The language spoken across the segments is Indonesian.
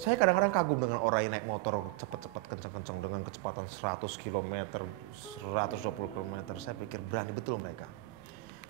Saya kadang-kadang kagum dengan orang yang naik motor cepat-cepat, kencang-kencang dengan kecepatan 100 km, 120 km. Saya pikir berani betul mereka.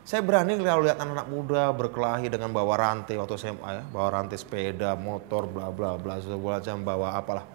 Saya berani kalau lihat anak-anak muda berkelahi dengan bawa rantai waktu SMA ya, bawa rantai sepeda, motor, bla bla bla, segala macam bawa apalah.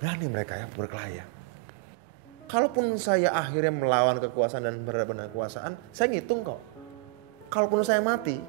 Berani mereka ya berkelahi ya. Kalaupun saya akhirnya melawan kekuasaan dan berhadapan dengan kekuasaan, saya ngitung kok. Kalaupun saya mati,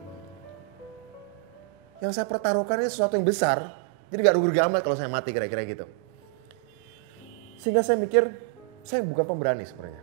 yang saya pertaruhkan ini sesuatu yang besar. Jadi gak rugi amat kalau saya mati kira-kira gitu. Sehingga saya mikir, saya bukan pemberani sebenarnya.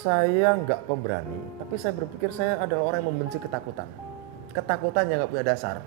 Saya nggak pemberani, tapi saya berpikir saya adalah orang yang membenci ketakutan. Ketakutan yang nggak punya dasar.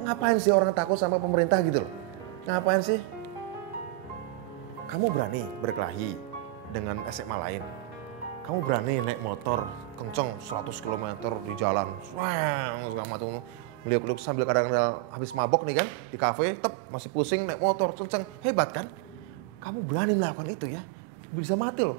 Ngapain sih orang takut sama pemerintah gitu loh? Ngapain sih? Kamu berani berkelahi dengan SMA lain. Kamu berani naik motor kenceng 100 km di jalan. Segala macam. Meliuk-liuk sambil kadang-kadang habis mabok nih kan. Di kafe, masih pusing naik motor kenceng. Hebat kan? Kamu berani melakukan itu ya. Bisa mati loh.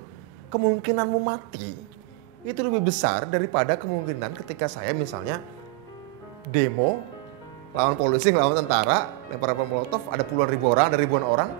Kemungkinanmu mati itu lebih besar daripada kemungkinan ketika saya misalnya demo lawan polisi, lawan tentara, lempar molotov, ada puluhan ribu orang, ada ribuan orang,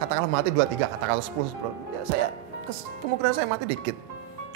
katakanlah mati 2-3, katakanlah 10. Ya kemungkinan saya mati dikit.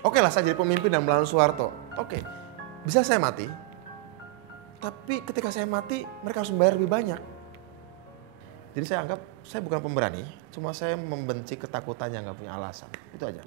Oke lah saya jadi pemimpin dan melawan Soeharto. Oke, bisa saya mati. Tapi ketika saya mati, mereka harus membayar lebih banyak. Jadi saya anggap saya bukan pemberani, cuma saya membenci ketakutan yang nggak punya alasan. Itu aja.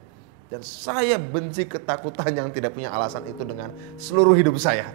Dan saya benci ketakutan yang tidak punya alasan itu dengan seluruh hidup saya.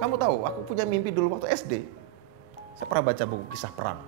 Kamu tahu, aku punya mimpi dulu waktu SD. Saya pernah baca buku kisah perang.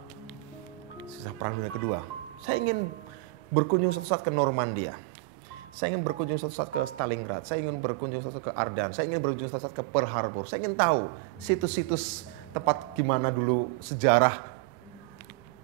Kisah perang dunia kedua. Saya ingin berkunjung suatu saat ke Normandia. Saya ingin berkunjung suatu saat ke Stalingrad. Saya ingin berkunjung suatu saat ke Ardan. Saya ingin berkunjung suatu saat ke Pearl Harbor. Saya ingin tahu situs-situs tempat gimana dulu sejarah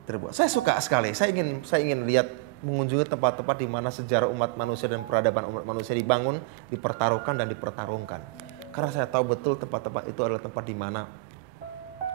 terbuat. Saya suka sekali. Saya ingin lihat mengunjungi tempat-tempat di mana sejarah umat manusia dan peradaban umat manusia dibangun, dipertaruhkan dan dipertarungkan. Karena saya tahu betul tempat-tempat itu adalah tempat di mana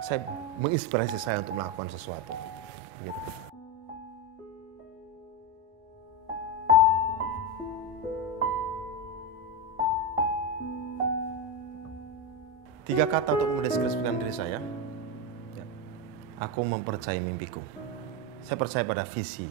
saya menginspirasi saya untuk melakukan sesuatu. Gitu. Tiga kata untuk mendeskripsikan diri saya. Ya. Aku mempercayai mimpiku. Saya percaya pada visi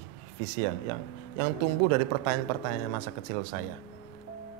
yang tumbuh dari pertanyaan-pertanyaan masa kecil saya.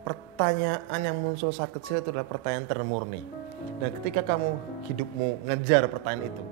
Pertanyaan yang muncul saat kecil itu adalah pertanyaan termurni. Dan ketika kamu hidupmu ngejar pertanyaan itu,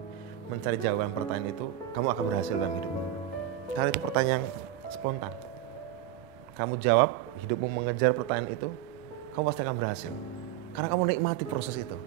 mencari jawaban pertanyaan itu, kamu akan berhasil dalam hidupmu. Karena itu pertanyaan spontan. Kamu jawab, hidupmu mengejar pertanyaan itu, kamu pasti akan berhasil. Karena kamu nikmati proses itu.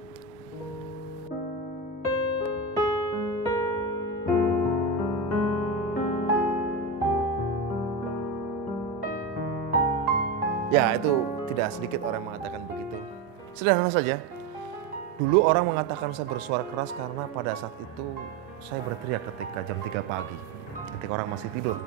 Ya, itu tidak sedikit orang mengatakan begitu. Sederhana saja. Dulu orang mengatakan saya bersuara keras karena pada saat itu saya berteriak ketika jam 3 pagi. Ketika orang masih tidur.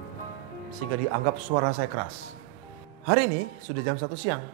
Sehingga dianggap suara saya keras. Hari ini sudah jam 1 siang.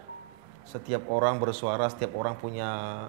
Setiap orang bersuara, setiap orang punya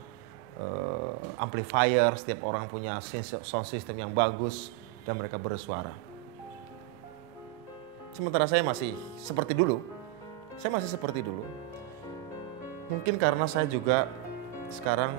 amplifier, setiap orang punya sound system yang bagus. Dan mereka bersuara. Sementara saya masih seperti dulu. Mungkin karena saya juga sekarang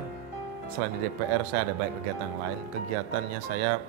selain di DPR saya ada banyak kegiatan lain. Kegiatannya saya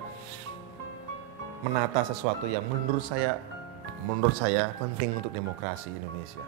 menata sesuatu yang menurut saya penting untuk demokrasi Indonesia.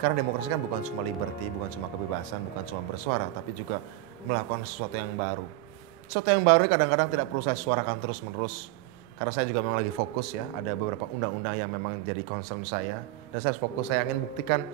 Karena demokrasi kan bukan cuma liberty, bukan cuma kebebasan, bukan cuma bersuara, tapi juga melakukan sesuatu yang baru. Sesuatu yang baru kadang-kadang tidak perlu saya suarakan terus-menerus. Karena saya juga memang lagi fokus ya, ada beberapa undang-undang yang memang jadi concern saya. Dan saya fokus, saya ingin buktikan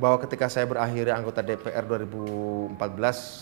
bahwa ketika saya berakhir anggota DPR 2014,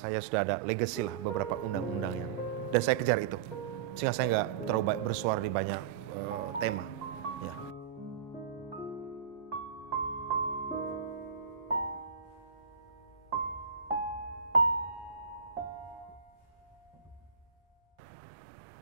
saya sudah ada legacy lah beberapa undang-undang yang. Dan saya kejar itu, sehingga saya nggak terlalu baik bersuara di banyak tema. Ya.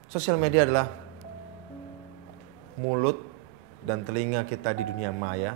Sosial media adalah mulut dan telinga kita di dunia maya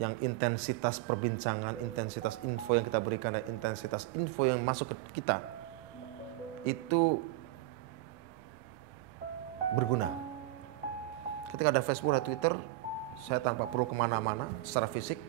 yang intensitas perbincangan, intensitas info yang kita berikan, dan intensitas info yang masuk ke kita itu berguna. Ketika ada Facebook atau Twitter, saya tanpa perlu kemana-mana secara fisik,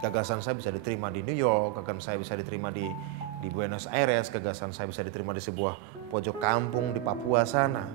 gagasan saya bisa diterima di New York, gagasan saya bisa diterima di Buenos Aires, gagasan saya bisa diterima di sebuah pojok kampung di Papua sana.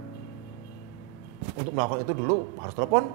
Untuk melakukan itu dulu harus telepon,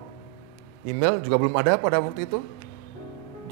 email juga belum ada pada waktu itu.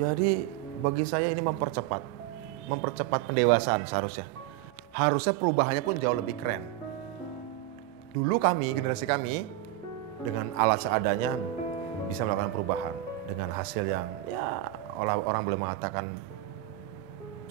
Jadi bagi saya ini mempercepat pendewasaan seharusnya. Harusnya perubahannya pun jauh lebih keren. Dulu kami, generasi kami, dengan alat seadanya bisa melakukan perubahan. Dengan hasil yang ya orang boleh mengatakan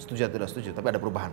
setuju atau tidak setuju, tapi ada perubahan.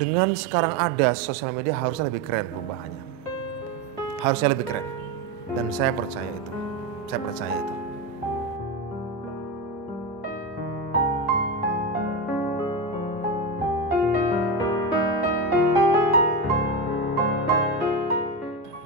Dengan sekarang ada sosial media harusnya lebih keren perubahannya. Harusnya lebih keren. Dan saya percaya itu. Saya percaya itu.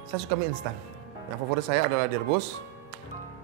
Saya suka mie instan. Yang favorit saya adalah direbus,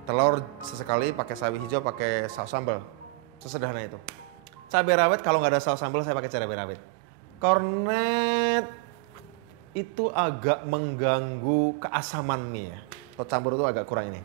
telur sesekali pakai sawi hijau, pakai saus sambal. Sesederhana itu. Cabai rawit, kalau nggak ada saus sambal saya pakai cabai rawit. Kornet itu agak mengganggu keasaman mie ya. Kalau campur itu agak kurang ini.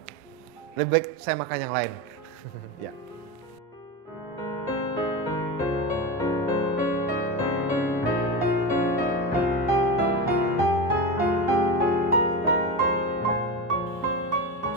Lebih baik saya makan yang lain. Ya.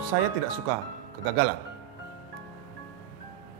Saya tidak suka kegagalan.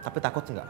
Tapi takut enggak.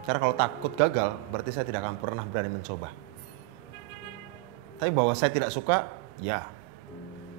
Karena kalau takut gagal, berarti saya tidak akan pernah berani mencoba. Tapi bahwa saya tidak suka, ya,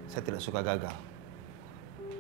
saya tidak suka gagal.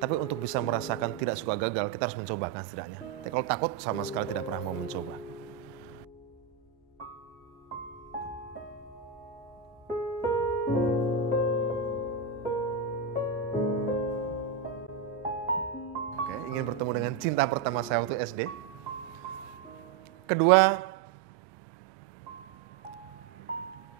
Tapi untuk bisa merasakan tidak suka gagal, kita harus mencoba kan setidaknya. Tapi kalau takut, sama sekali tidak pernah mau mencoba. Oke, ingin bertemu dengan cinta pertama saya waktu SD. Kedua,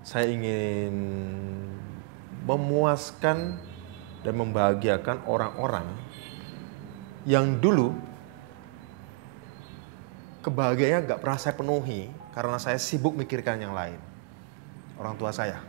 saya ingin memuaskan dan membahagiakan orang-orang yang dulu kebahagiaannya gak pernah saya penuhi karena saya sibuk mikirkan yang lain. Orang tua saya.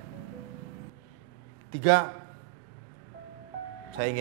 Tiga, saya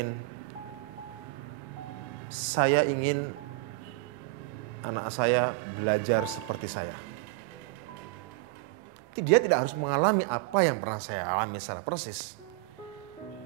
ingin anak saya belajar seperti saya. Dia tidak harus mengalami apa yang pernah saya alami secara persis.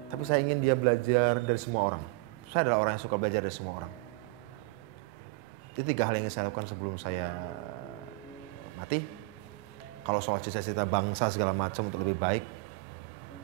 Tapi saya ingin dia belajar dari semua orang. Saya adalah orang yang suka belajar dari semua orang. Itu tiga hal yang saya lakukan sebelum saya mati. Kalau soal cita-cita bangsa segala macam untuk lebih baik,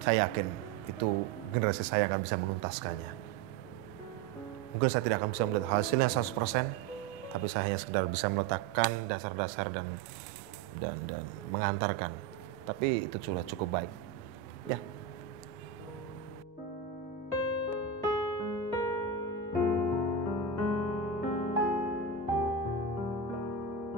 saya yakin itu generasi saya akan bisa menuntaskannya. Mungkin saya tidak akan bisa melihat hasilnya 100%, tapi saya hanya sekedar bisa meletakkan dasar-dasar dan mengantarkan. Tapi itu sudah cukup baik. Ya.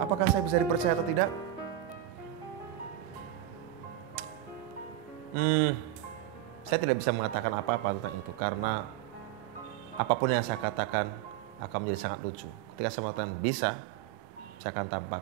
Apakah saya bisa dipercaya atau tidak? Saya tidak bisa mengatakan apa-apa tentang itu karena apapun yang saya katakan akan menjadi sangat lucu. Ketika saya mengatakan bisa, saya akan tampak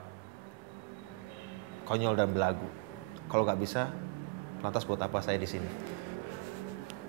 konyol dan belagu. Kalau nggak bisa, lantas buat apa saya di sini?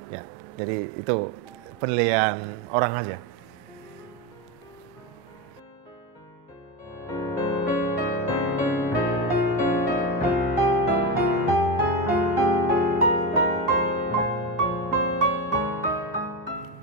Ya, jadi itu penilaian orang aja.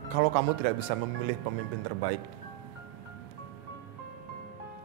Kalau kamu tidak bisa memilih pemimpin terbaik,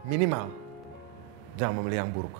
minimal jangan memilih yang buruk.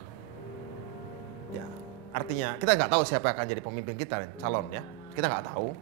Ya, artinya kita nggak tahu siapa yang akan jadi pemimpin kita, calon ya. Kita nggak tahu.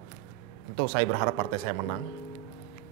Tentu saya berharap partai saya menang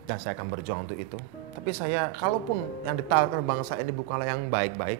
dan saya akan berjuang untuk itu. Tapi saya, kalaupun yang ditawarkan bangsa ini bukanlah yang baik-baik,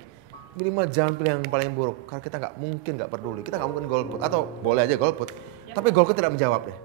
minimal jangan pilih yang paling buruk. Karena kita nggak mungkin nggak peduli. Kita nggak mungkin golput atau boleh aja golput, tapi golput tidak menjawab deh.